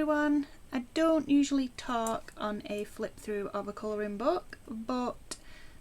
everyone. I don't usually talk on a flip through of a colouring book, but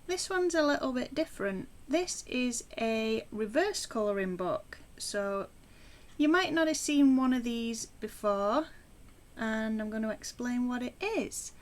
this one's a little bit different. This is a reverse colouring book, so you might not have seen one of these before, and I'm going to explain what it is.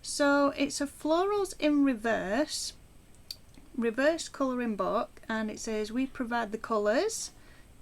So it's a Florals in reverse colouring book, and it says we provide the colours,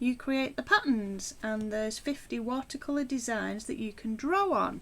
you create the patterns, and there's 50 watercolour designs that you can draw on.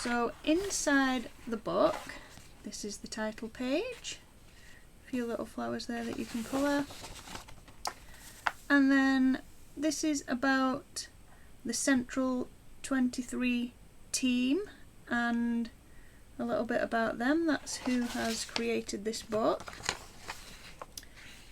So inside the book, this is the title page, a few little flowers there that you can colour, and then this is about the Central 23 team and a little bit about them. That's who has created this book,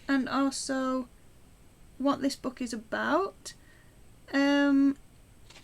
and also what this book is about.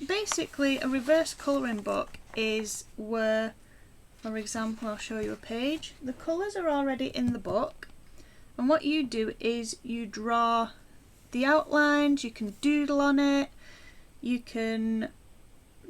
Basically, a reverse colouring book is where, for example, I'll show you a page. The colours are already in the book, and what you do is you draw the outlines, you can doodle on it, you can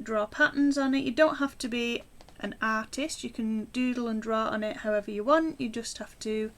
draw patterns on it. You don't have to be an artist, you can doodle and draw on it however you want. You just have to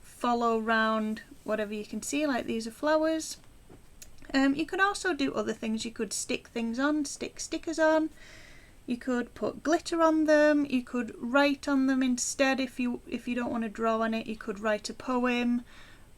follow around whatever you can see, like these are flowers. You could also do other things. You could stick things on, stick stickers on, you could put glitter on them, you could write on them instead. If you don't want to draw on it, you could write a poem,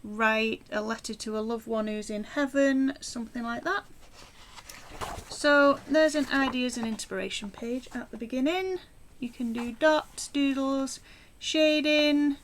write a letter to a loved one who's in heaven, something like that. So there's an ideas and inspiration page at the beginning. You can do dots, doodles, shading,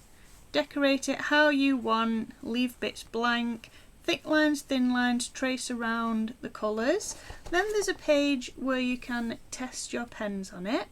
decorate it how you want, leave bits blank, thick lines, thin lines, trace around the colours. Then there's a page where you can test your pens on it.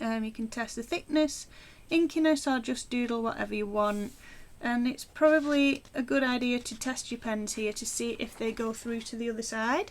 You can test the thickness, inkiness, or just doodle whatever you want. And it's probably a good idea to test your pens here to see if they go through to the other side,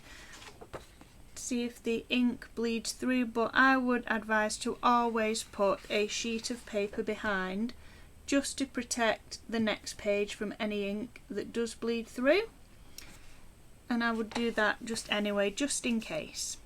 see if the ink bleeds through, but I would advise to always put a sheet of paper behind, just to protect the next page from any ink that does bleed through. And I would do that just anyway, just in case.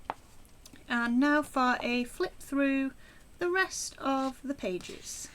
And now for a flip through the rest of the pages.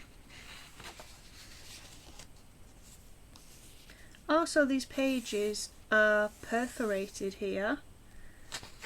Also, these pages are perforated here,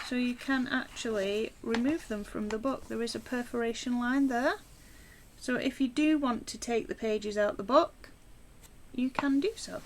so you can actually remove them from the book. There is a perforation line there. So if you do want to take the pages out the book, you can do so.